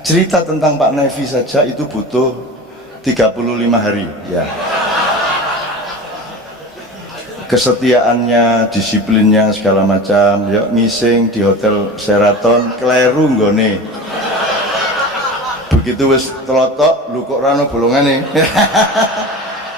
Cerita tentang Pak Nevi saja itu butuh 35 hari ya. Kesetiaannya, disiplinnya segala macam. Ya ngising di hotel Sheraton kleru nggone. Begitu wis telotok lu kok rano bolongane.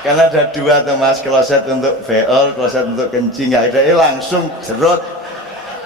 Karena ada dua tuh mas, kloset untuk veol, kloset untuk kencing, nggak ada, langsung jerot.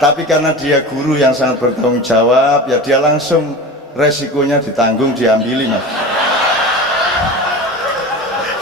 Tapi karena dia guru yang sangat bertanggung jawab, ya dia langsung resikonya ditanggung, diambili mas.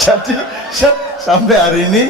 Jadi sampai hari ini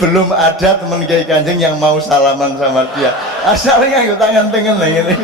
belum ada teman Kiai Kanjeng yang mau salaman sama dia. Asalnya nggak tangan tengen lah ini.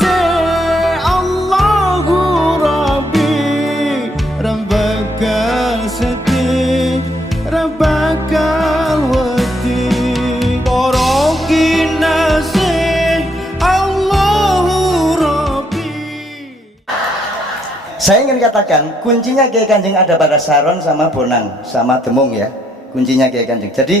Saya ingin katakan kuncinya Kiai Kanjeng ada pada Saron sama Bonang sama Demung ya, kuncinya Kiai Kanjeng. Jadi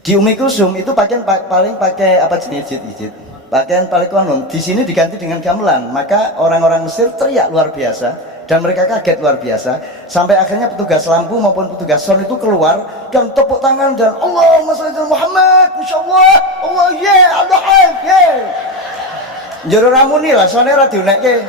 di Umi Kusum itu pakaian paling pakai apa jenis ijit, pakaian paling konon. Di sini diganti dengan gamelan, maka orang-orang Mesir teriak luar biasa dan mereka kaget luar biasa. Sampai akhirnya petugas lampu maupun petugas sound itu keluar dan tepuk tangan dan Allahumma sholli ala Muhammad, insyaallah, Allah ye, Allah ye. Jero ramuni lah, soalnya ora diunekke.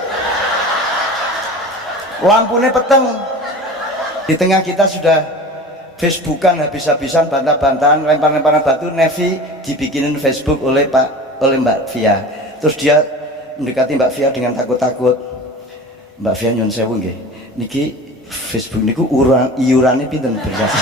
Lampunya peteng. Di tengah kita sudah Facebookan habis-habisan, bantah-bantahan, lempar-lemparan batu. Nevi dibikinin Facebook oleh Mbak Via. Terus dia mendekati Mbak Via dengan takut-takut. Mbak Via nyun sewu nggih. Niki Facebook niku iurane pinten beras.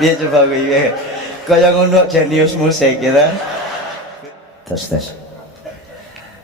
Dia coba gue kayak ngono jenius musik gitu. Tes.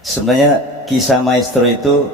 Sebenarnya kisah maestro itu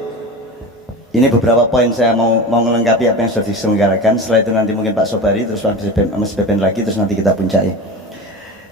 ini beberapa poin saya mau melengkapi apa yang sudah diselenggarakan. Setelah itu nanti mungkin Pak Sobari terus Mas Beben lagi terus nanti kita puncai.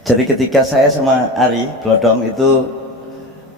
Jadi ketika saya sama Ari Blodom itu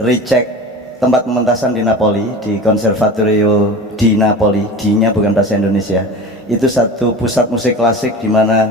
recheck tempat pementasan di Napoli, di Konservatorio di Napoli, D-nya bukan bahasa Indonesia. Itu satu pusat musik klasik di mana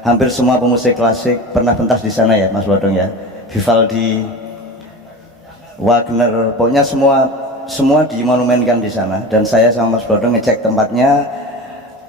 hampir semua pemusik klasik pernah pentas di sana ya Mas Blodong ya. Vivaldi, Wagner, pokoknya semua dimonumenkan di sana. Dan saya sama Mas Blodong ngecek tempatnya,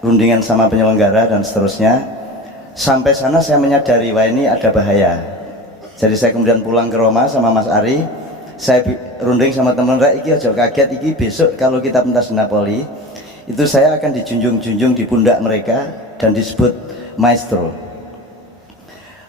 rundingan sama penyelenggara dan seterusnya. Sampai sana saya menyadari wah ini ada bahaya. Jadi saya kemudian pulang ke Roma sama Mas Ari. Saya runding sama teman saya, iki aja kaget, iki besok kalau kita pentas di Napoli itu saya akan dijunjung-junjung di pundak mereka dan disebut maestro.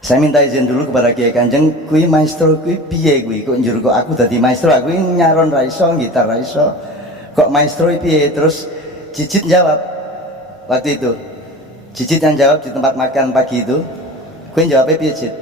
Saya minta izin dulu kepada Kiai Kanjeng, kui maestro kui piye kui, kok njur kok aku dadi maestro, aku nyaron ra iso, gitar ra iso. Kok maestro piye? Terus Cicit jawab waktu itu. Cicit yang jawab di tempat makan pagi itu. Kui jawabnya piye, Cit?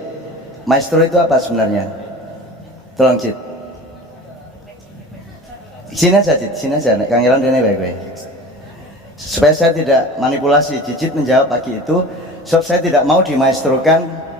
Maestro itu apa sebenarnya? Tolong Cit. Sini aja Cit, sini aja, nek Kang Iran dene wae kowe. Supaya saya tidak manipulasi, Cicit menjawab pagi itu, sebab saya tidak mau dimaestrokan.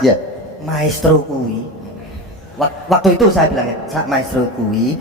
Ya. Maestro kui, waktu itu saya bilang ya, maestro kui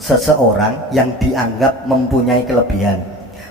seseorang yang dianggap mempunyai kelebihan,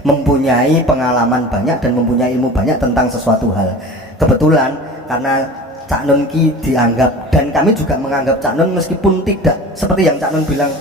mempunyai pengalaman banyak dan mempunyai ilmu banyak tentang sesuatu hal. Kebetulan karena Cak Nun ki dianggap, dan kami juga menganggap Cak Nun meskipun tidak seperti yang Cak Nun bilang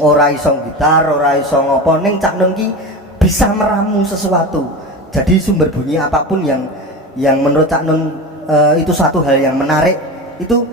ora iso gitar, ora iso ngopo, ning Cak Nun ki bisa meramu sesuatu. Jadi sumber bunyi apapun yang menurut Cak Nun itu satu hal yang menarik, itu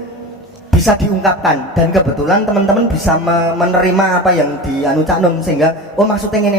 bisa diungkapkan, dan kebetulan teman-teman bisa menerima apa yang dianu Cak Nun, sehingga oh maksudnya ini,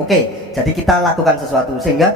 oke, jadi kita lakukan sesuatu. Sehingga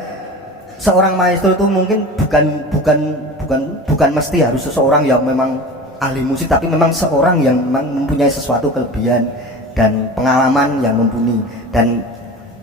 seorang maestro itu mungkin bukan mesti harus seseorang yang memang ahli musik, tapi memang seorang yang memang mempunyai sesuatu kelebihan dan pengalaman yang mumpuni, dan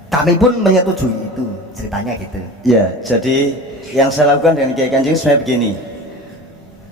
kami pun menyetujui itu, ceritanya gitu ya. Jadi yang saya lakukan dengan Kiai Kanjeng sebenarnya begini,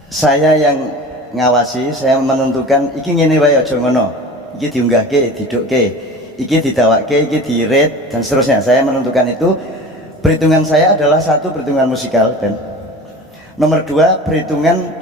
saya yang ngawasi, saya menentukan iki ngene wae aja ngono, iki diunggahke, didukke, iki didawakke, iki di-rate dan seterusnya. Saya menentukan itu. Perhitungan saya adalah satu, perhitungan musikal, dan nomor dua, perhitungan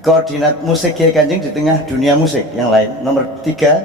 koordinat musik Kiai Kanjeng di tengah dunia musik yang lain. Nomor tiga,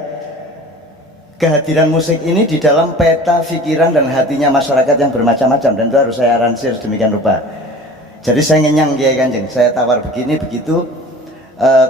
kehadiran musik ini di dalam peta pikiran dan hatinya masyarakat yang bermacam-macam, dan itu harus saya aransir sedemikian rupa. Jadi saya ngenyang Kiai Kanjeng, saya tawar begini begitu,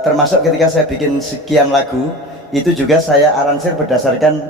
termasuk ketika saya bikin sekian lagu itu juga saya aransir berdasarkan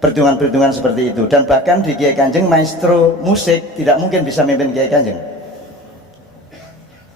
perhitungan-perhitungan seperti itu. Dan bahkan di Kiai Kanjeng, maestro musik tidak mungkin bisa memimpin Kiai Kanjeng,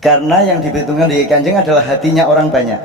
karena yang diperhitungkan di Kiai Kanjeng adalah hatinya orang banyak.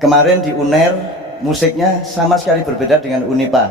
Kemarin di UNER musiknya sama sekali berbeda dengan UNIPA.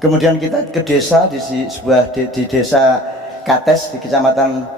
Kemudian kita ke desa di desa Kates di Kecamatan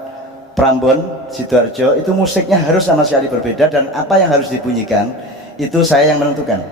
Prambon, Sidoarjo, itu musiknya harus sama sekali berbeda, dan apa yang harus dibunyikan itu saya yang menentukan.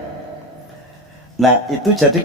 Nah itu jadi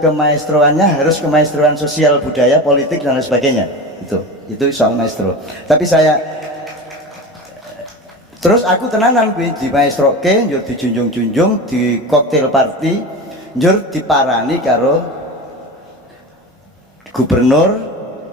kemaestroannya harus kemaestroan sosial, budaya, politik dan lain sebagainya. Itu soal maestro. Tapi saya terus aku tenanan di maestro ke, njur dijunjung-junjung di cocktail party, njur diparani karo gubernur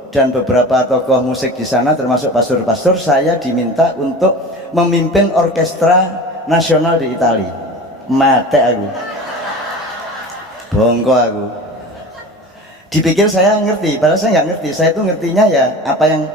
dan beberapa tokoh musik di sana, termasuk pastor-pastor. Saya diminta untuk memimpin orkestra nasional di Italia. Mate aku. Bongko aku. Dipikir saya ngerti, padahal saya nggak ngerti. Saya itu ngertinya ya apa yang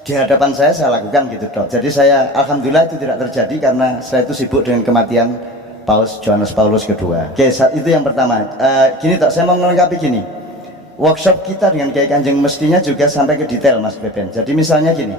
di hadapan saya lakukan gitu dok. Jadi saya alhamdulillah itu tidak terjadi karena saya itu sibuk dengan kematian Paus Johannes Paulus II. Oke, itu yang pertama. Gini dok, saya mau melengkapi gini. Workshop kita dengan Kiai Kanjeng mestinya juga sampai ke detail Mas Beben. Jadi misalnya gini,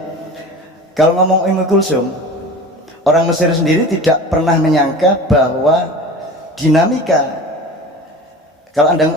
kalau ngomong Ummu Kulsum, orang Mesir sendiri tidak pernah menyangka bahwa dinamika, kalau Anda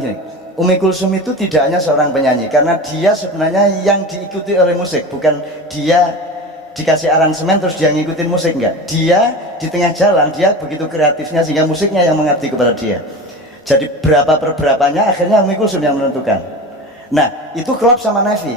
gini, Ummu Kulsum itu tidak hanya seorang penyanyi, karena dia sebenarnya yang diikuti oleh musik, bukan dia dikasih aransemen terus dia ngikutin musik, enggak. Dia di tengah jalan, dia begitu kreatifnya sehingga musiknya yang mengabdi kepada dia. Jadi berapa per berapanya akhirnya Ummu Kulsum yang menentukan. Nah itu klop sama Nevi.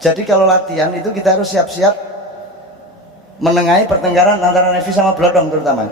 Jadi kalau latihan itu kita harus siap-siap menengahi pertengkaran antara Nevi sama Blodong terutama.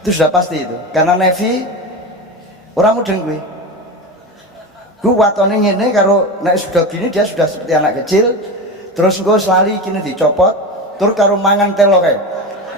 Itu sudah pasti itu, karena Nevi orang mudeng gue watone ngene karo nek sudah gini dia sudah seperti anak kecil, terus gue selali gini dicopot, terus karo mangan telo kae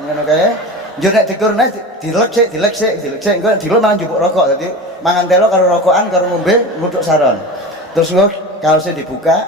ngono kae, njur nek dikur nek dilek sik gue dilek malah njupuk rokok, jadi mangan telo karo rokokan karo ngombe nguduk saron, terus gue kaosnya dibuka,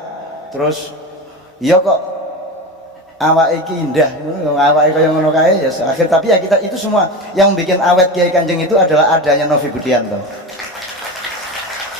terus iya kok awake iki indah, awake kaya ngono kae ya akhir. Tapi ya kita itu semua yang bikin awet Kiai Kanjeng itu adalah adanya Novi Budianto,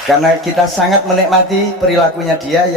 karena kita sangat menikmati perilakunya dia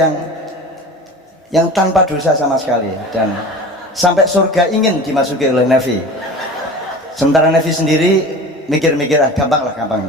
yang tanpa dosa sama sekali, dan sampai surga ingin dimasuki oleh Nevi. Sementara Nevi sendiri mikir-mikir gampang kapan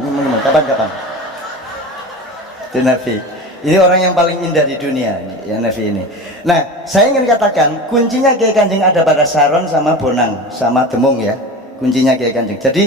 itu Nevi. Ini orang yang paling indah di dunia ya Nevi ini. Nah saya ingin katakan kuncinya Kiai Kanjeng ada pada Saron sama Bonang sama Demung ya, kuncinya Kiai Kanjeng. Jadi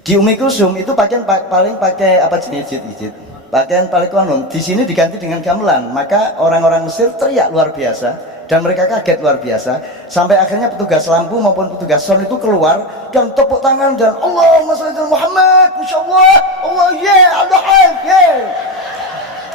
di Ummu Kulsum itu pakaian paling pakai apa jenis ijit, pakaian paling konon. Di sini diganti dengan gamelan, maka orang-orang Mesir teriak luar biasa dan mereka kaget luar biasa, sampai akhirnya petugas lampu maupun petugas sound itu keluar dan tepuk tangan dan Allahumma sholli ala Muhammad, insyaallah, Allah yeah, Allah yeah.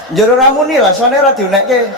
Njero ramuni lah, soalnya ora diunekke.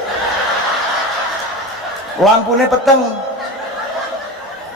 Lampune peteng.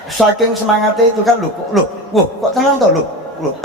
Saking semangatnya itu kan, kok tenang toh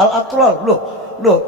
al-atlal,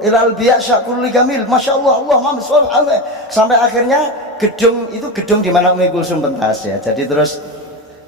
ilal biya syakul ligamil, masya Allah, Allah Muhammad SAW. Sampai akhirnya gedung di mana Ummu Kulsum pentas ya. Jadi terus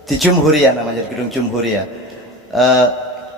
di Jumhuria namanya, di gedung Jumhuria.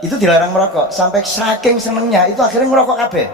Itu dilarang merokok, sampai saking senengnya itu akhirnya ngerokok kabeh.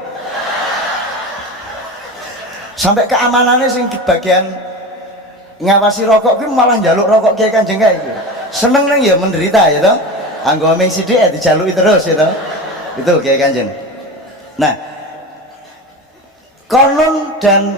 Sampai keamanannya sing di bagian ngawasi rokok gue malah njaluk rokok Kiai Kanjeng kae iki. Seneng nang ya menderita ya toh. Anggo ming sithik ya dijaluki terus ya toh. Itu Kiai Kanjeng. Nah, konon dan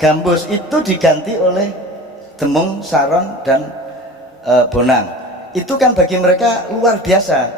gambus itu diganti oleh Demung, Saron dan Bonang. Itu kan bagi mereka luar biasa,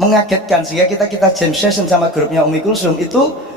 mengagetkan, sehingga kita jam session sama grupnya Ummu Kulsum itu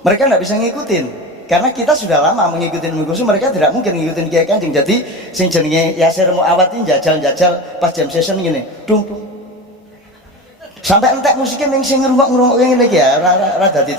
mereka tidak bisa ngikutin, karena kita sudah lama mengikuti Ummu Kulsum, mereka tidak mungkin ngikutin Kiai Kanjeng. Jadi sing jenenge Yasir Muawatin jajal-jajal pas jam session gini, dung sampai entek musiknya yang sing ngerungok ngene iki ya, ora dadi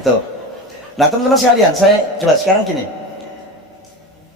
itu. Nah teman-teman sekalian, saya coba sekarang gini,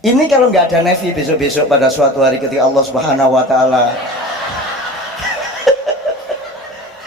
ini kalau nggak ada Nevi besok-besok pada suatu hari ketika Allah Subhanahu wa Ta'ala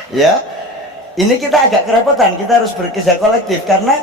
ya, Ini kita agak kerepotan, kita harus bekerja kolektif karena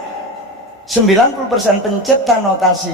90% pencipta notasi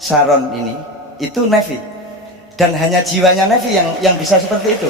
Saron ini itu Nevi, dan hanya jiwanya Nevi yang bisa seperti itu.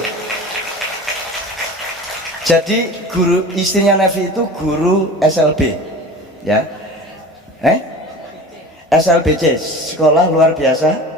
Jadi guru istrinya Nevi itu guru SLB, ya, SLBC, sekolah luar biasa.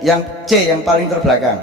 Yang C, yang paling terbelakang.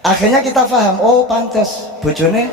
Akhirnya kita paham, oh pantas bojone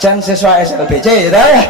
can siswa SLBC ya.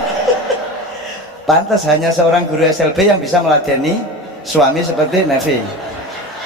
Pantas hanya seorang guru SLB yang bisa meladeni suami seperti Nevi.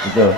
Gitu.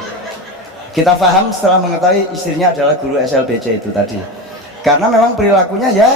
Kita paham setelah mengetahui istrinya adalah guru SLBC itu tadi. Karena memang perilakunya ya,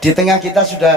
di tengah kita sudah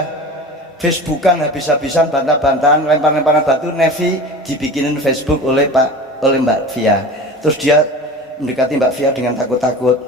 Facebookan habis-habisan, bantah-bantahan, lempar-lemparan batu, Nevi dibikinin Facebook oleh Mbak Via. Terus dia mendekati Mbak Via dengan takut-takut.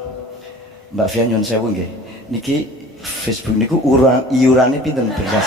Mbak Via nyun sewu nggih, niki Facebook niku iurane pinten beras.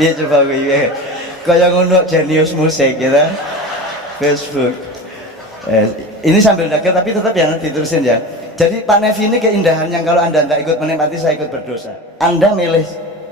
Dia coba gue kayak ngono jenius musik gitu. Facebook. Ini sambil dagel tapi tetap ya diterusin ya. Jadi Pak Nevi ini keindahan yang kalau Anda tidak ikut menikmati, saya ikut berdosa. Anda milih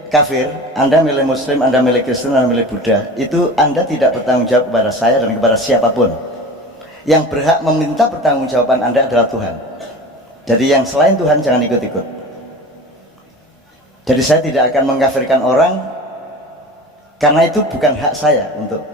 kafir, Anda milih Muslim, Anda milih Kristen, Anda milih Buddha, itu Anda tidak bertanggung jawab kepada saya dan kepada siapapun. Yang berhak meminta pertanggungjawaban Anda adalah Tuhan. Jadi yang selain Tuhan jangan ikut-ikut. Jadi saya tidak akan mengkafirkan orang, karena itu bukan hak saya untuk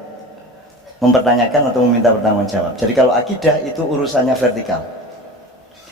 mempertanyakan atau meminta pertanggungjawab. Jadi kalau akidah itu urusannya vertikal.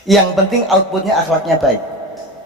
Yang penting outputnya akhlaknya baik.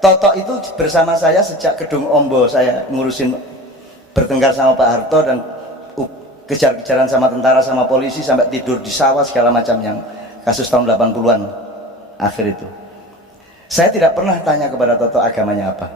Toto itu bersama saya sejak gedung Ombo, saya ngurusin bertengkar sama Pak Harto dan kejar-kejaran sama tentara sama polisi sampai tidur di sawah segala macam yang kasus tahun 80-an akhir itu. Saya tidak pernah tanya kepada Toto agamanya apa.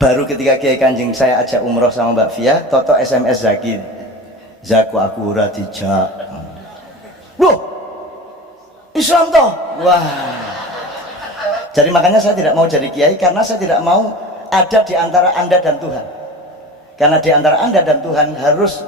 Baru ketika Kiai Kanjeng saya ajak umroh sama Mbak Via, Toto SMS Zaki, Zaku aku ora dijak. Loh, Islam toh? Wah. Jadi makanya saya tidak mau jadi kiai, karena saya tidak mau ada di antara Anda dan Tuhan. Karena di antara Anda dan Tuhan harus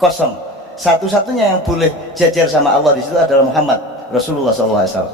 kosong. Satu-satunya yang boleh jajar sama Allah di situ adalah Muhammad Rasulullah SAW.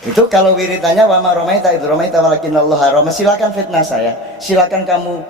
Itu kalau wiritannya wa ma romaita itu romaita walakinallah harama, silakan fitnah saya, silakan kamu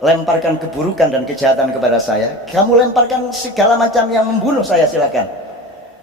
lemparkan keburukan dan kejahatan kepada saya, kamu lemparkan segala macam yang membunuh saya, silakan.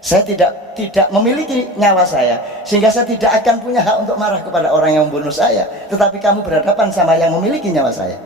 Saya tidak memiliki nyawa saya, sehingga saya tidak akan punya hak untuk marah kepada orang yang membunuh saya. Tetapi kamu berhadapan sama yang memiliki nyawa saya.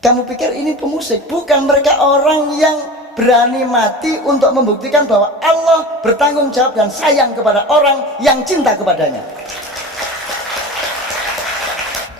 Kamu pikir ini pemusik? Bukan, mereka orang yang berani mati untuk membuktikan bahwa Allah bertanggung jawab dan sayang kepada orang yang cinta kepadanya.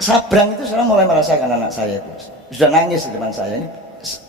Sabrang itu sekarang mulai merasakan anak saya itu sudah nangis di depan saya. Ini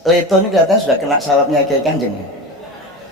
Leto ini kelihatannya sudah kena salapnya Kiai Kanjeng.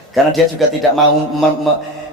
Karena dia juga tidak mau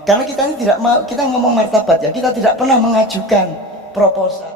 karena kita ini tidak mau, kita ngomong martabat ya, kita tidak pernah mengajukan proposal.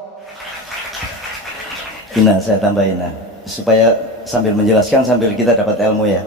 Ina saya tambahin supaya sambil menjelaskan sambil kita dapat ilmu ya.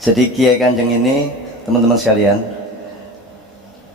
Jadi Kiai Kanjeng ini teman-teman sekalian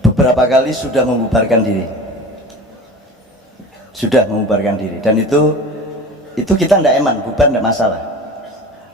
beberapa kali sudah membubarkan diri, dan itu kita ndak eman, bubar ndak masalah,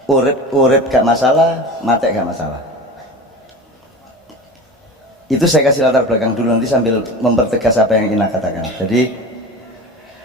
urip gak masalah, mati gak masalah. Itu saya kasih latar belakang dulu, nanti sambil mempertegas apa yang Ina katakan. Jadi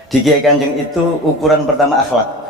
di Kiai Kanjeng itu ukuran pertama akhlak.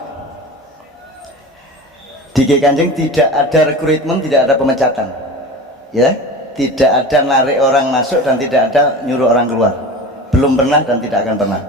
Di Kiai Kanjeng tidak ada rekrutmen, tidak ada pemecatan, ya, tidak ada narik orang masuk dan tidak ada nyuruh orang keluar, belum pernah dan tidak akan pernah.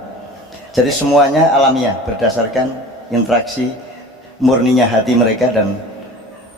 Jadi semuanya alamiah berdasarkan interaksi murninya hati mereka dan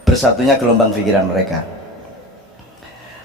bersatunya gelombang pikiran mereka.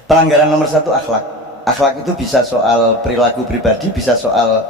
Pelanggaran nomor satu akhlak. Akhlak itu bisa soal perilaku pribadi, bisa soal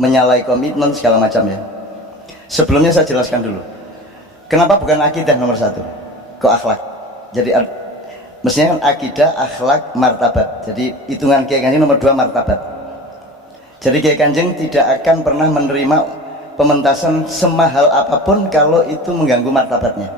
menyalahi komitmen segala macam ya. Sebelumnya saya jelaskan dulu. Kenapa bukan akidah nomor satu? Kok akhlak? Jadi mestinya kan akidah, akhlak, martabat. Jadi hitungan Kiai Kanjeng nomor 2 martabat. Jadi Kiai Kanjeng tidak akan pernah menerima pementasan semahal apapun kalau itu mengganggu martabatnya.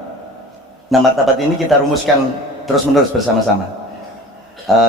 Nah, martabat ini kita rumuskan terus menerus bersama-sama.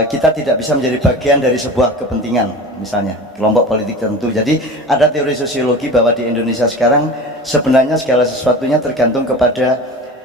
Kita tidak bisa menjadi bagian dari sebuah kepentingan, misalnya kelompok politik tertentu. Jadi ada teori sosiologi bahwa di Indonesia sekarang sebenarnya segala sesuatunya tergantung kepada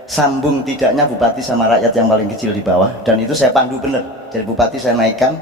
sambung tidaknya bupati sama rakyat yang paling kecil di bawah, dan itu saya pandu bener. Jadi bupati saya naikkan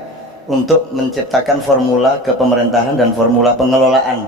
untuk menciptakan formula kepemerintahan dan formula pengelolaan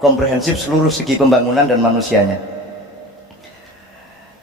komprehensif seluruh segi pembangunan dan manusianya.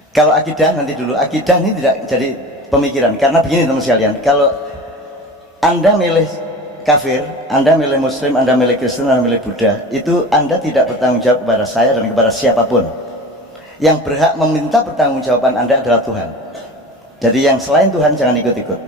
Kalau akidah nanti dulu, akidah ini tidak jadi pemikiran, karena begini teman sekalian, kalau Anda milih kafir, Anda milih Muslim, Anda milih Kristen, Anda milih Buddha, itu Anda tidak bertanggung jawab kepada saya dan kepada siapapun. Yang berhak meminta pertanggungjawaban Anda adalah Tuhan. Jadi yang selain Tuhan jangan ikut-ikut.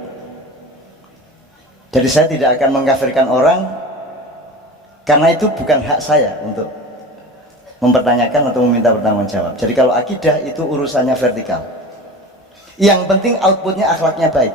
Jadi saya tidak akan mengkafirkan orang, karena itu bukan hak saya untuk mempertanyakan atau meminta pertanggungjawab. Jadi kalau akidah itu urusannya vertikal. Yang penting outputnya akhlaknya baik.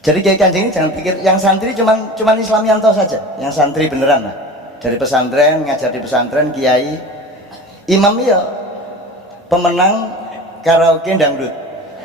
Jadi Kiai Kanjeng ini jangan pikir yang santri cuman Islamianto saja, yang santri beneran lah. Dari pesantren, ngajar di pesantren, kiai, imam ya pemenang karaoke dangdut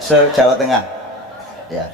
se-Jawa Tengah. Ya.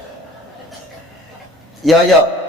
Yo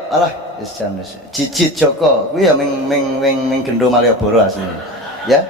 alah wis jam wis. Jijit Joko kuwi ya ming Gendo Malioboro asline. Ya,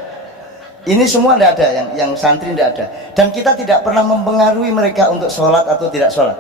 ini semua tidak ada, yang santri tidak ada, dan kita tidak pernah mempengaruhi mereka untuk sholat atau tidak sholat,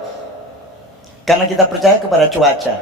karena kita percaya kepada cuaca,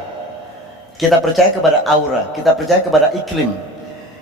kita percaya kepada aura, kita percaya kepada iklim.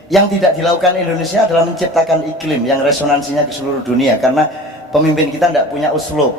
Yang tidak dilakukan Indonesia adalah menciptakan iklim yang resonansinya ke seluruh dunia, karena pemimpin kita tidak punya uslub,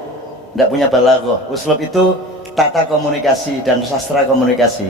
tidak punya balaghah. Uslub itu tata komunikasi dan sastra komunikasi.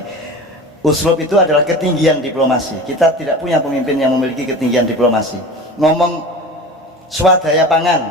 Uslub itu adalah ketinggian diplomasi. Kita tidak punya pemimpin yang memiliki ketinggian diplomasi. Ngomong swadaya pangan,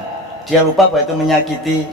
dia lupa bahwa itu menyakiti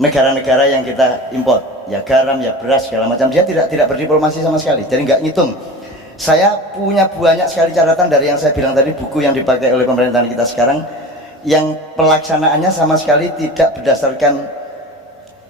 negara-negara yang kita import. Ya garam, ya beras, segala macam. Dia tidak berdiplomasi sama sekali. Jadi nggak ngitung. Saya punya banyak sekali catatan dari yang saya bilang tadi, buku yang dipakai oleh pemerintahan kita sekarang, yang pelaksanaannya sama sekali tidak berdasarkan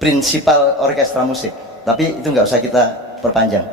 prinsipal orkestra musik. Tapi itu nggak usah kita perpanjang.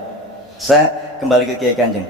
Saya kembali ke Kiai Kanjeng.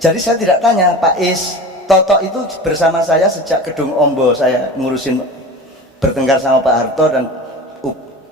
Jadi saya tidak tanya Pak Is, Toto itu bersama saya sejak Gedung Ombo, saya ngurusin bertengkar sama Pak Harto dan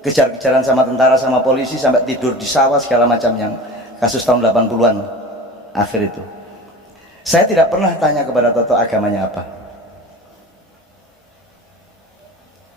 kejar-kejaran sama tentara sama polisi sampai tidur di sawah segala macam, yang kasus tahun 80-an akhir itu. Saya tidak pernah tanya kepada Toto agamanya apa.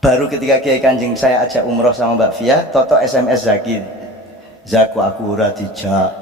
Baru ketika Kiai Kanjeng saya ajak umroh sama Mbak Fia, Toto SMS Zaki, Zaku aku ora dijak.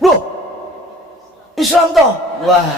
Loh, Islam toh? Wah.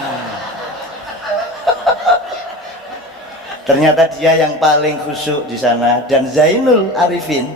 Ternyata dia yang paling khusyuk di sana, dan Zainul Arifin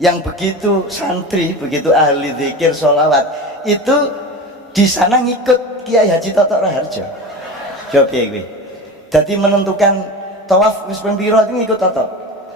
yang begitu santri, begitu ahli zikir, sholawat, itu di sana ngikut Kiai Haji Toto Raharjo. Coba gue. Jadi menentukan tawaf wis ping pira itu ngikut Toto.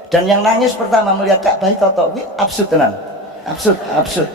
Dan yang nangis pertama melihat Ka'bah Toto, gue absurd tenan. Absurd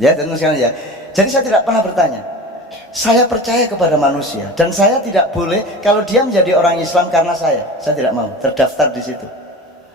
ya, dan sekali ya. Jadi saya tidak pernah bertanya. Saya percaya kepada manusia, dan saya tidak boleh kalau dia menjadi orang Islam karena saya tidak mau terdaftar di situ.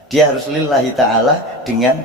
Dia harus lillahi ta'ala, dengan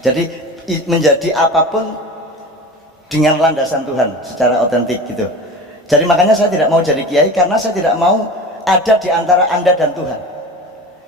jadi menjadi apapun dengan landasan Tuhan secara otentik gitu. Jadi makanya saya tidak mau jadi kiai, karena saya tidak mau ada di antara Anda dan Tuhan.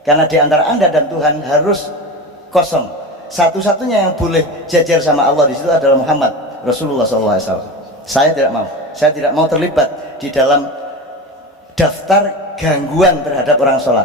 Karena di antara Anda dan Tuhan harus kosong. Satu-satunya yang boleh jajar sama Allah di situ adalah Muhammad Rasulullah SAW. Saya tidak mau terlibat di dalam daftar gangguan terhadap orang sholat.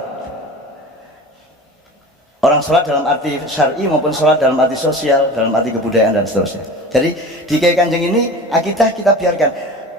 Orang sholat dalam arti syar'i maupun sholat dalam arti sosial, dalam arti kebudayaan dan seterusnya. Jadi di Kiai Kanjeng ini akidah kita biarkan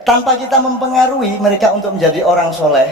tanpa kita mempengaruhi mereka untuk menjadi orang soleh.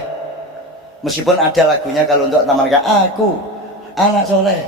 Meskipun ada lagunya kalau untuk taman aku anak soleh,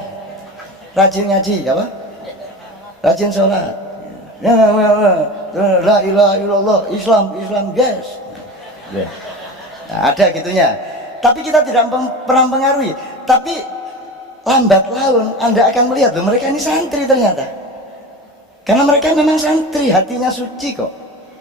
rajin ngaji, apa? Rajin sholat. La ilaha illallah, Islam, guys. Nah, ada gitunya. Tapi kita tidak pernah mempengaruhi. Tapi lambat laun Anda akan melihat loh, mereka ini santri ternyata. Karena mereka memang santri, hatinya suci kok.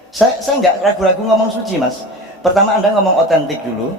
Saya nggak ragu-ragu ngomong suci, Mas. Pertama Anda ngomong otentik dulu.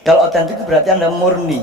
Kalau otentik itu berarti Anda murni.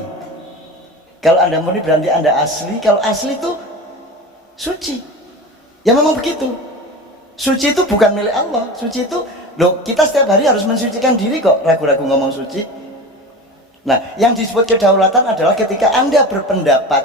Kalau Anda murni berarti Anda asli. Kalau asli itu suci. Ya memang begitu. Suci itu bukan milik Allah. Suci itu, loh, kita setiap hari harus mensucikan diri kok. Ragu-ragu ngomong suci. Nah, yang disebut kedaulatan adalah ketika Anda berpendapat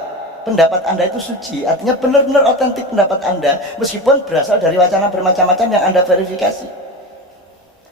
pendapat Anda itu suci, artinya benar-benar otentik pendapat Anda, meskipun berasal dari wacana bermacam-macam yang Anda verifikasi.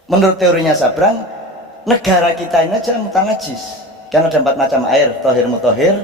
Menurut teorinya Sabrang, negara kita ini aja mutanajis, karena ada 4 macam air: tohir, mutohir,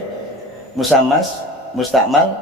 musamas, mustakmal,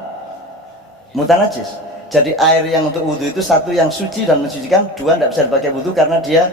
mutanajis. Jadi air yang untuk wudhu itu 1 yang suci dan mensucikan, 2 tidak bisa dipakai wudhu karena dia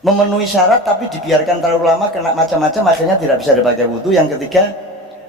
memenuhi syarat tapi dibiarkan terlalu lama kena macam-macam, akhirnya tidak bisa dipakai wudhu. Yang ketiga,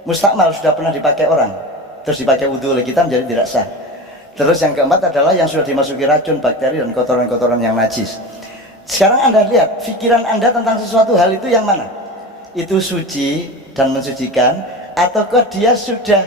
mustakmal, sudah pernah dipakai orang terus dipakai wudhu oleh kita menjadi tidak sah. Terus yang keempat adalah yang sudah dimasuki racun, bakteri, dan kotoran-kotoran yang najis. Sekarang Anda lihat, pikiran Anda tentang sesuatu hal itu yang mana? Itu suci dan mensucikan, ataukah dia sudah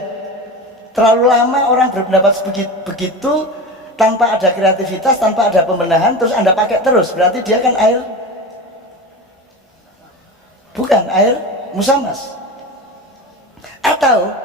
terlalu lama orang berpendapat begitu tanpa ada kreativitas, tanpa ada pembenahan, terus Anda pakai terus, berarti dia kan air, bukan air musamas. Atau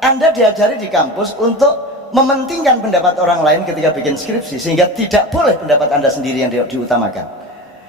Anda diajari di kampus untuk mementingkan pendapat orang lain ketika bikin skripsi, sehingga tidak boleh pendapat Anda sendiri yang diutamakan.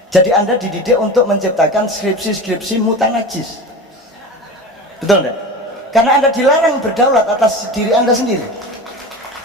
Jadi Anda dididik untuk menciptakan skripsi-skripsi mutanajis. Betul enggak? Karena Anda dilarang berdaulat atas diri Anda sendiri.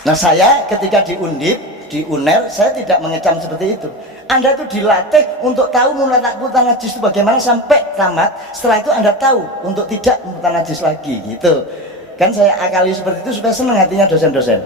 Nah, saya ketika di Undip, di UNER, saya tidak mengecam seperti itu. Anda itu dilatih untuk tahu mutanajis itu bagaimana sampai tamat. Setelah itu Anda tahu untuk tidak mutanajis lagi, gitu. Kan saya akali seperti itu supaya senang hatinya dosen-dosen.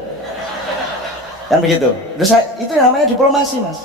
Kan begitu. Terus itu yang namanya diplomasi, Mas.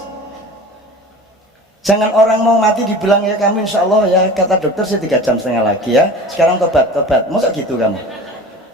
Jangan orang mau mati dibilang, ya kamu insya Allah ya kata dokter sih 3,5 jam lagi ya. Sekarang tobat. Masa gitu kamu?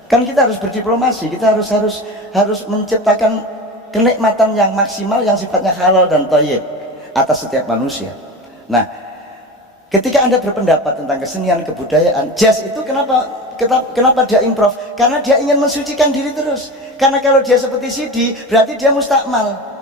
Kan kita harus berdiplomasi. Kita harus menciptakan kenikmatan yang maksimal yang sifatnya halal dan thayyib atas setiap manusia. Nah, ketika Anda berpendapat tentang kesenian, kebudayaan, jazz itu kenapa dia improv? Karena dia ingin mensucikan diri terus. Karena kalau dia seperti CD, berarti dia mustakmal.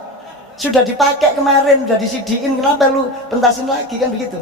Sudah dipakai kemarin, sudah di CD-in, kenapa lu pentasin lagi, kan begitu.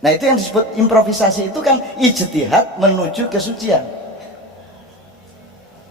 Nah, itu yang disebut improvisasi, itu kan ijtihad menuju kesucian.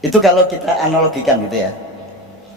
Itu kalau kita analogikan gitu ya.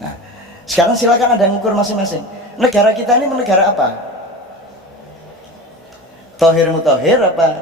Nah, sekarang silakan Anda ngukur masing-masing. Negara kita ini negara apa? Tohir mutohir apa?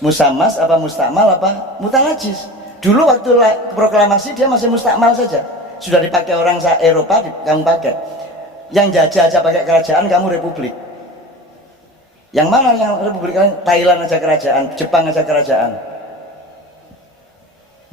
Musamas apa mustakmal apa mutanajis? Dulu waktu proklamasi dia masih mustakmal saja. Sudah dipakai orang Eropa, kamu pakai. Yang jajah aja pakai kerajaan, kamu republik. Yang mana yang republik lain? Thailand aja kerajaan, Jepang aja kerajaan.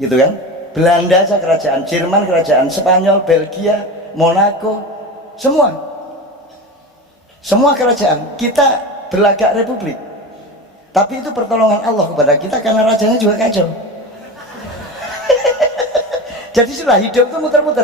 Gitu kan? Belanda aja kerajaan, Jerman kerajaan, Spanyol, Belgia, Monaco, semua kerajaan. Kita berlagak republik. Tapi itu pertolongan Allah kepada kita karena rajanya juga kacau. Jadi sudah hidup itu muter-muter.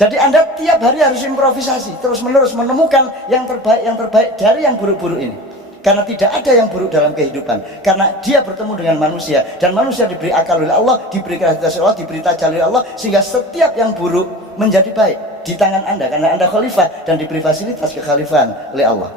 Jadi Anda tiap hari harus improvisasi, terus-menerus menemukan yang terbaik dari yang buruk-buruk ini. Karena tidak ada yang buruk dalam kehidupan. Karena dia bertemu dengan manusia, dan manusia diberi akal oleh Allah, diberi kreativitas oleh Allah, diberi tajalli oleh Allah, sehingga setiap yang buruk menjadi baik di tangan Anda karena Anda khalifah dan diberi fasilitas kekhalifahan oleh Allah.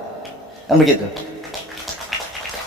Kan begitu.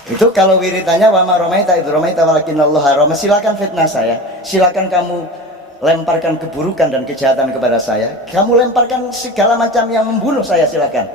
Itu kalau wiritannya wa ma romaita idh romaita walakinnallaha rama. Silakan fitnah saya, silakan kamu lemparkan keburukan dan kejahatan kepada saya, kamu lemparkan segala macam yang membunuh saya, silakan.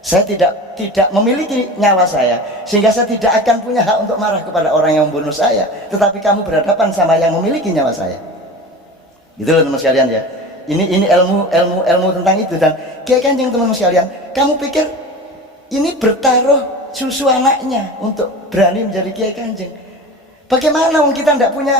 Saya tidak memiliki nyawa saya, sehingga saya tidak akan punya hak untuk marah kepada orang yang membunuh saya. Tetapi kamu berhadapan sama yang memiliki nyawa saya. Gitu loh teman sekalian ya. Ini ilmu tentang itu. Dan Kiai Kanjeng teman sekalian, kamu pikir ini bertaruh susu anaknya untuk berani menjadi Kiai Kanjeng? Bagaimana wong kita tidak punya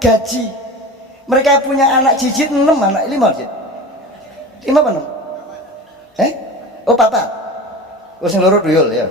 gaji? Mereka punya anak cicit 6, anak 5 cicit. 5 apa 6? Oh papa. Oh sing loro duyul ya.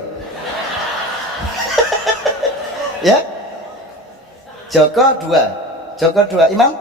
Ya. Joko 2. Imam?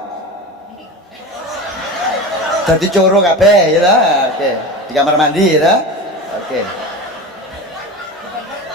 Dadi coro kabeh ya. Oke. Di kamar mandi ya. Oke.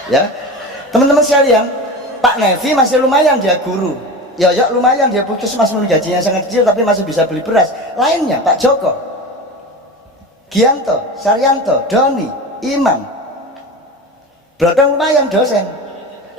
Ya. Teman-teman sekalian, Pak Nevi masih lumayan dia guru. Ya lumayan dia puskesmas, gajinya sangat kecil tapi masih bisa beli beras. Lainnya Pak Joko, Gianto, Saryanto, Doni, Imam, Blodong lumayan dosen.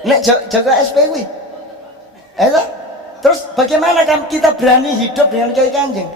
Nek Joko SPW. Terus bagaimana kita berani hidup dengan Kiai Kanjeng?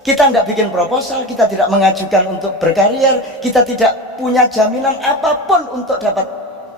Kita tidak bikin proposal, kita tidak mengajukan untuk berkarier, kita tidak punya jaminan apapun untuk dapat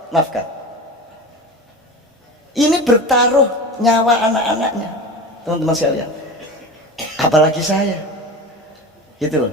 nafkah. Ini bertaruh nyawa anak-anaknya, teman-teman sekalian. Apalagi saya, gitu loh.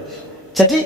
Jadi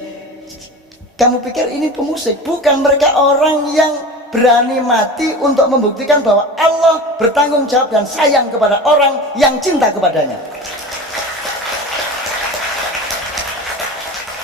kamu pikir ini pemusik? Bukan, mereka orang yang berani mati untuk membuktikan bahwa Allah bertanggung jawab dan sayang kepada orang yang cinta kepadanya.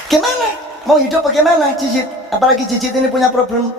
Gimana? Mau hidup bagaimana Cicit? Apalagi Cicit ini punya problem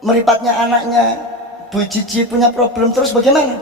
meripatnya anaknya, Bu Cicit punya problem, terus bagaimana?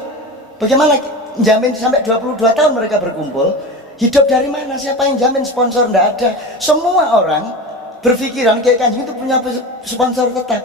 Bagaimana jamin sampai 22 tahun mereka berkumpul? Hidup dari mana? Siapa yang jamin? Sponsor enggak ada. Semua orang berpikiran kayak Kanjeng itu punya sponsor tetap.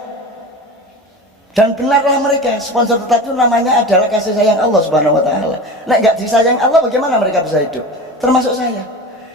Dan benarlah mereka, sponsor tetap itu namanya adalah kasih sayang Allah Subhanahu wa taala. Nek enggak disayang Allah, bagaimana mereka bisa hidup? Termasuk saya.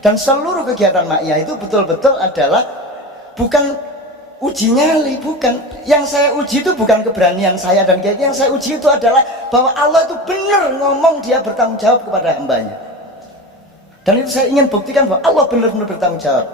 Dan seluruh kegiatan Ma'iyah itu betul-betul adalah bukan uji nyali, bukan. Yang saya uji itu bukan keberanian saya dan kayaknya, yang saya uji itu adalah bahwa Allah itu benar ngomong, dia bertanggung jawab kepada hambanya. Dan itu saya ingin buktikan bahwa Allah benar-benar bertanggung jawab.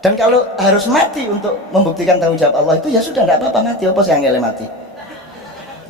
Dan kalau harus mati untuk membuktikan tanggung jawab Allah itu, ya sudah, tidak apa-apa mati. Apa sih yang ngele mati?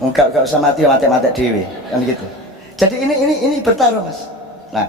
Enggak usah mati, mati dewe kan gitu. Jadi ini bertaruh, Mas. Nah,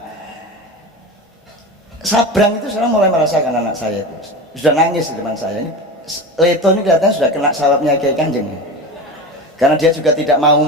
Sabrang itu sekarang mulai merasakan anak saya itu sudah nangis di depan saya. Ini Leto ini kelihatannya sudah kena salapnya Kiai Kanjeng, karena dia juga tidak mau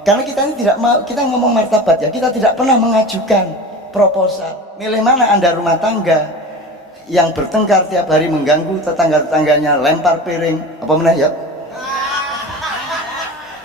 karena kita ini tidak mau, kita ngomong martabat ya, kita tidak pernah mengajukan proposal. Milih mana Anda rumah tangga yang bertengkar tiap hari, mengganggu tetangga-tetangganya, lempar piring, apa mana ya,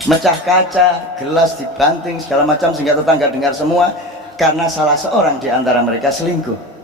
mecah kaca, gelas dibanting segala macam sehingga tetangga dengar semua, karena salah seorang di antara mereka selingkuh.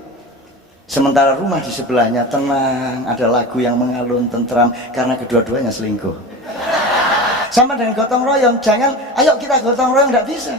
Sementara rumah di sebelahnya tenang, ada lagu yang mengalun tentram, karena kedua-duanya selingkuh. Sama dengan gotong royong, jangan ayo kita gotong royong, tidak bisa.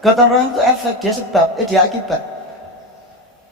Gotong royong itu efek, dia sebab, dia akibat.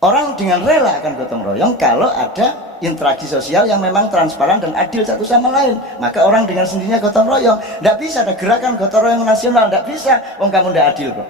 Orang dengan rela akan gotong royong kalau ada interaksi sosial yang memang transparan dan adil satu sama lain. Maka orang dengan sendirinya gotong royong. Tidak bisa ada gerakan gotong royong nasional, tidak bisa. Wong kamu tidak adil kok.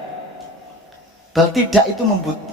Bal tidak, itu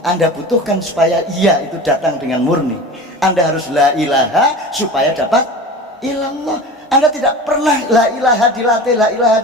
Anda butuhkan supaya iya itu datang dengan murni. Anda harus la ilaha supaya dapat ilallah. Anda tidak pernah la ilaha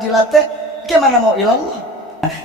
dilatih, gimana mau ilallah?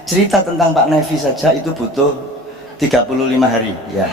Cerita tentang Pak Nevi saja itu butuh 35 hari ya.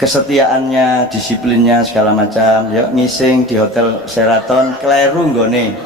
Kesetiaannya, disiplinnya segala macam. Yuk ngising di hotel Sheraton, kleru nggone.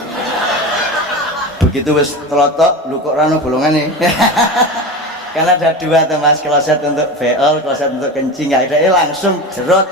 Begitu wis telotok, lu kok rano bolongane. Karena ada dua tuh Mas, kloset untuk beol, kloset untuk kencing, ya langsung jerot.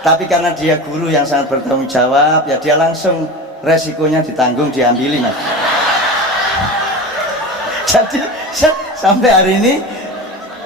Tapi karena dia guru yang sangat bertanggung jawab, ya dia langsung resikonya ditanggung, diambili Mas. Jadi sampai hari ini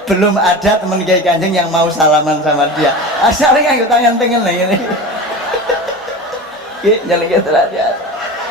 belum ada teman Kiai Kanjeng yang mau salaman sama dia. Asalnya nganggo tangan tengen lah ini. Ki jalan kita lihat.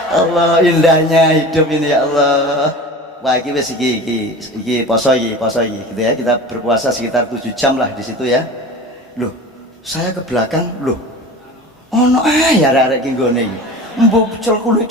Allah, indahnya hidup ini ya Allah. Wah, iki wis iki poso iki gitu ya. Kita berpuasa sekitar 7 jam lah di situ ya. Loh, saya ke belakang, loh. Ono ae arek-arek ki nggone iki. Mbok celkunik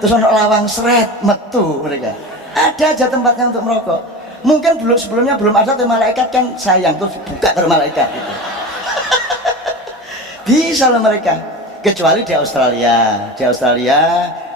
terus ono lawang sret metu mereka. Ada aja tempatnya untuk merokok. Mungkin sebelumnya belum ada, tapi malaikat kan sayang terus buka ke malaikat gitu. Bisa loh mereka. Kecuali di Australia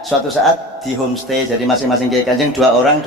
suatu saat di homestay, jadi masing-masing Kiai Kanjeng dua orang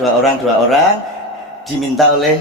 diminta oleh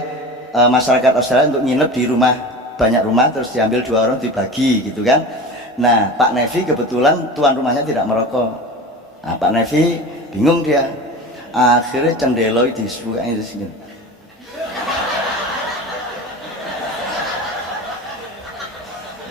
masyarakat Australia untuk nginep di rumah, banyak rumah, terus diambil 2 orang dibagi gitu kan. Nah Pak Nevi kebetulan tuan rumahnya tidak merokok. Nah Pak Nevi bingung dia, akhirnya cendeloi di sini.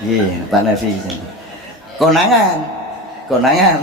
Iya Pak Nevi konangan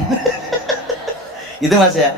gitu Mas ya.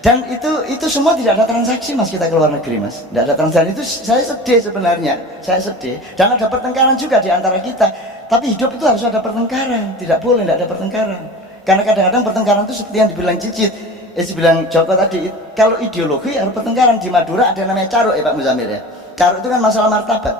Dan itu semua tidak ada transaksi Mas, kita ke luar negeri Mas, tidak ada transaksi. Itu saya sedih sebenarnya, saya sedih. Dan ada pertengkaran juga di antara kita. Tapi hidup itu harus ada pertengkaran, tidak boleh tidak ada pertengkaran. Karena kadang-kadang pertengkaran itu seperti yang dibilang Cicit, dibilang Joko tadi, kalau ideologi harus pertengkaran. Di Madura ada namanya caruk ya Pak Muzamil ya. Caruk itu kan masalah martabat.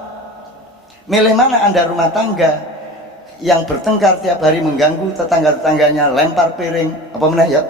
Milih mana Anda rumah tangga yang bertengkar tiap hari, mengganggu tetangga-tetangganya, lempar piring, apa mana ya,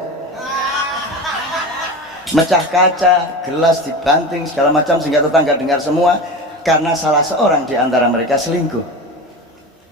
mecah kaca, gelas dibanting segala macam sehingga tetangga dengar semua, karena salah seorang di antara mereka selingkuh.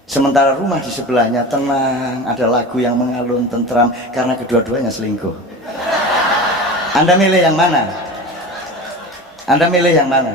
Sementara rumah di sebelahnya tenang, ada lagu yang mengalun tentram, karena kedua-duanya selingkuh. Anda milih yang mana? Anda milih yang mana?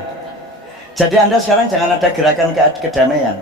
Jadi Anda sekarang jangan ada gerakan kedamaian,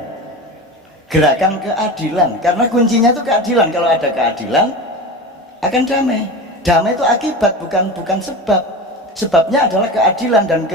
gerakan keadilan, karena kuncinya itu keadilan. Kalau ada keadilan akan damai. Damai itu akibat, bukan sebab. Sebabnya adalah keadilan dan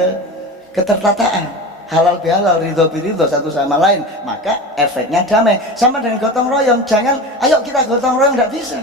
ketertataan, halal bihalal, ridho biridho satu sama lain, maka efeknya damai. Sama dengan gotong royong, jangan ayo kita gotong royong, tidak bisa.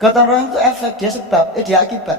Gotong royong itu efek, dia sebab, dia akibat.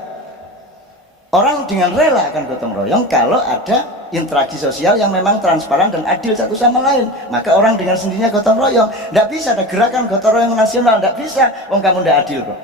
Orang dengan rela akan gotong royong kalau ada interaksi sosial yang memang transparan dan adil satu sama lain, maka orang dengan sendirinya gotong royong. Tidak bisa ada gerakan gotong royong nasional, tidak bisa, kamu tidak adil kok.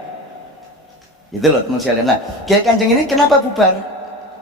Itu loh teman sekalian. Nah, Kiai Kanjeng ini kenapa bubar?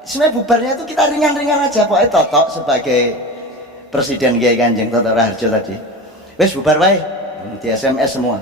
Sebenarnya bubarnya itu kita ringan-ringan aja. Pokoknya Toto sebagai presiden Kiai Kanjeng, Toto Raharjo tadi, wes bubar wae, di SMS semua.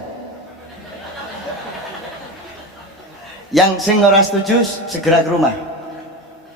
Yang sing ora setuju segera ke rumah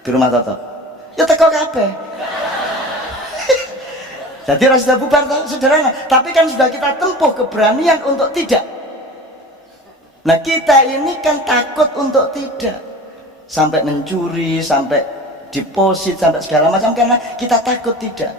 Toto. Ya teko kabeh. Jadi harus sudah bubar toh, sederhana. Tapi kan sudah kita tempuh keberanian untuk tidak. Nah kita ini kan takut untuk tidak, sampai mencuri, sampai deposit, sampai segala macam, karena kita takut tidak.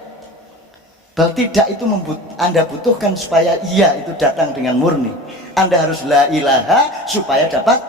Bal tidak itu Anda butuhkan supaya iya itu datang dengan murni. Anda harus la ilaha supaya dapat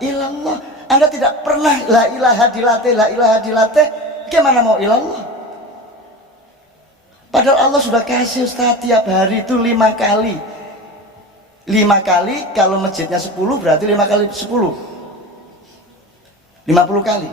ilallah. Anda tidak pernah la ilaha dilatih, gimana mau ilallah? Padahal Allah sudah kasih Ustaz tiap hari itu 5 kali. 5 kali, kalau masjidnya 10 berarti 5 kali 10, 50 kali.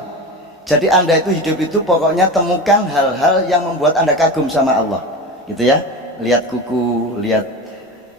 Jadi Anda itu hidup itu pokoknya temukan hal-hal yang membuat Anda kagum sama Allah, gitu ya. Lihat kuku, lihat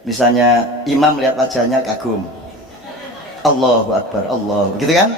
misalnya imam, lihat wajahnya kagum, Allahu Akbar, Allah, gitu kan.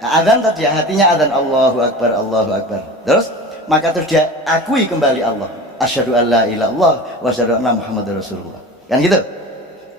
Nah, adzan tadi hatinya adzan Allahu Akbar, Allahu Akbar. Terus maka terus dia akui kembali Allah, asyhadu alla ilaha illallah wa asyhadu anna muhammadar rasulullah, kan gitu.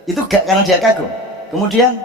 Itu gak karena dia kagum. Kemudian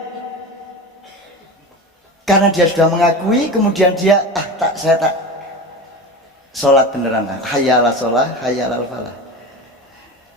karena dia sudah mengakui, kemudian dia saya tak sholat beneran, hayya ala sholah, hayya ala falah.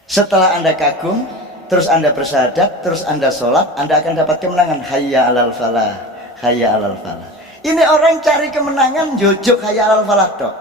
Setelah Anda kagum, terus Anda bersyahadat, terus Anda sholat, Anda akan dapat kemenangan, hayya ala falah, hayya ala falah. Ini orang cari kemenangan jojo hayya ala falah dok,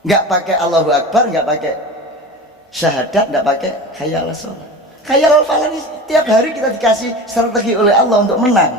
nggak pakai Allahu Akbar, nggak pakai syahadat, nggak pakai hayya ala sholah. Khayal al-falah ini tiap hari kita dikasih strategi oleh Allah untuk menang.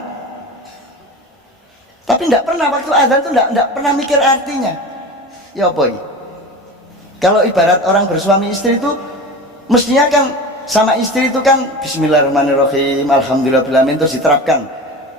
Tapi tidak pernah waktu azan itu tidak pernah mikir artinya. Ya apa ini? Kalau ibarat orang bersuami istri itu mestinya kan sama istri itu kan bismillahirrahmanirrahim, alhamdulillahirabbil alamin, terus diterapkan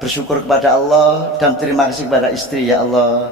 bersyukur kepada Allah dan terima kasih kepada istri. Ya Allah,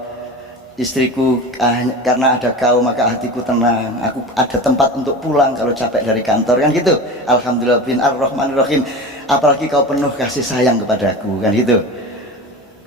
istriku, karena ada kau maka hatiku tenang, aku ada tempat untuk pulang kalau capek dari kantor, kan gitu. Alhamdulillah bin ar-rahmanir-rahim, apalagi kau penuh kasih sayang kepadaku, kan gitu.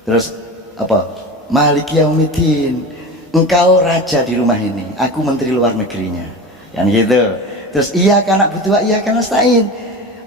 Terus apa, maliki yaumiddin, engkau raja di rumah ini, aku menteri luar negerinya, kan gitu. Terus iya karena butuh, iya karena stain,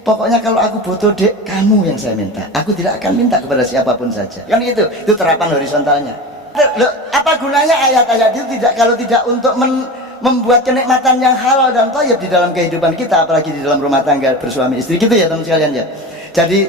pokoknya kalau aku butuh dek, kamu yang saya minta, aku tidak akan minta kepada siapapun saja, kan gitu. Itu terapan horizontalnya. Loh, apa gunanya ayat-ayat itu kalau tidak untuk membuat kenikmatan yang halal dan thayyib di dalam kehidupan kita, apalagi di dalam rumah tangga bersuami istri, gitu ya teman sekalian ya. Jadi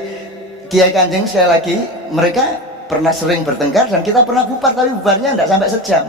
Kiai Kanjeng sekali lagi, mereka pernah sering bertengkar dan kita pernah bubar, tapi bubarnya tidak sampai sejam,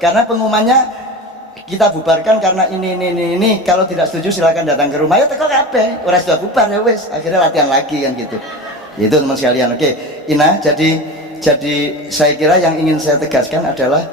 karena pengumumannya kita bubarkan karena ini, kalau tidak setuju silakan datang ke rumah. Ya teko kabeh, ora sudah bubar ya wes, akhirnya latihan lagi, kan gitu. Itu teman sekalian. Oke, Ina, jadi saya kira yang ingin saya tegaskan adalah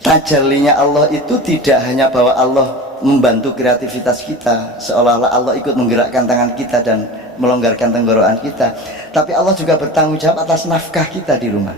tajallinya Allah itu tidak hanya bahwa Allah membantu kreativitas kita, seolah-olah Allah ikut menggerakkan tangan kita dan melonggarkan tenggorokan kita, tapi Allah juga bertanggung jawab atas nafkah kita di rumah.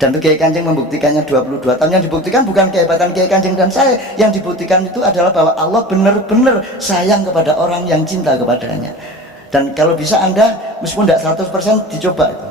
Dan Kiai Kanjeng membuktikannya 22 tahun. Yang dibuktikan bukan kehebatan Kiai Kanjeng dan saya, yang dibuktikan itu adalah bahwa Allah benar-benar sayang kepada orang yang cinta kepadanya. Dan kalau bisa Anda meskipun tidak 100% dicoba itu,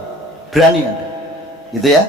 berani Anda, gitu ya.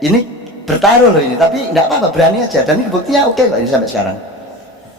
Ini bertaruh loh ini, tapi tidak apa-apa, berani aja. Dan ini buktinya oke kok ini sampai sekarang.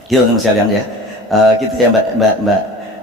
Gitu teman sekalian ya. Gitu ya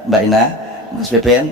Mbak Ina, Mas Beben.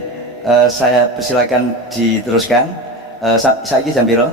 Saya persilakan diteruskan. Saiki jam piro?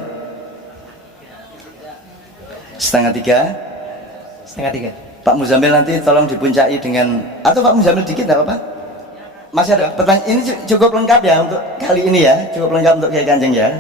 2:30. Pak Muzamil nanti tolong dipuncai dengan, atau Pak Muzamil dikit tidak apa-apa. Masih ada pertanyaan, ini cukup lengkap ya untuk kali ini ya, cukup lengkap untuk Kiai Kanjeng ya.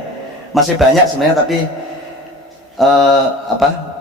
Masih banyak sebenarnya, tapi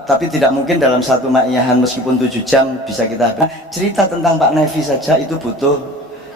tapi tidak mungkin dalam satu ma'iyahan meskipun 7 jam bisa kita cerita tentang Pak Nevi saja itu butuh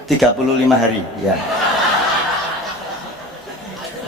35 hari ya.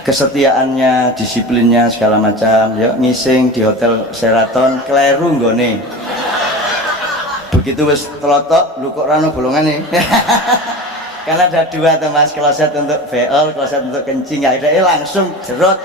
Kesetiaannya, disiplinnya segala macam ya, ngising di hotel Sheraton kleru nggone begitu wis telotok lu kok rano bolongan nih. Karena ada 2 tuh mas, kloset untuk VL, kloset untuk kencing, akhirnya langsung jerot.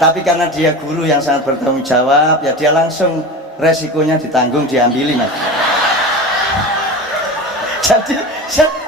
Tapi karena dia guru yang sangat bertanggung jawab ya dia langsung resikonya ditanggung, diambili mas. Jadi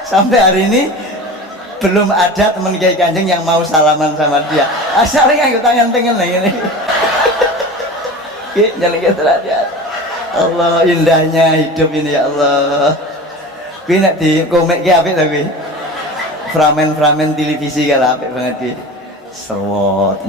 sampai hari ini belum ada teman Kiai Kanjeng yang mau salaman sama dia. Asalnya nggak tangan tengen lah ini. Jangan kita lihat. Allah indahnya hidup ini ya Allah. Kui nak di komik ki apik ta kui. Framen televisi kala apik banget ki. Serwot.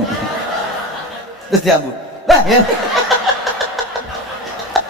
Terus diambu. Lah ya.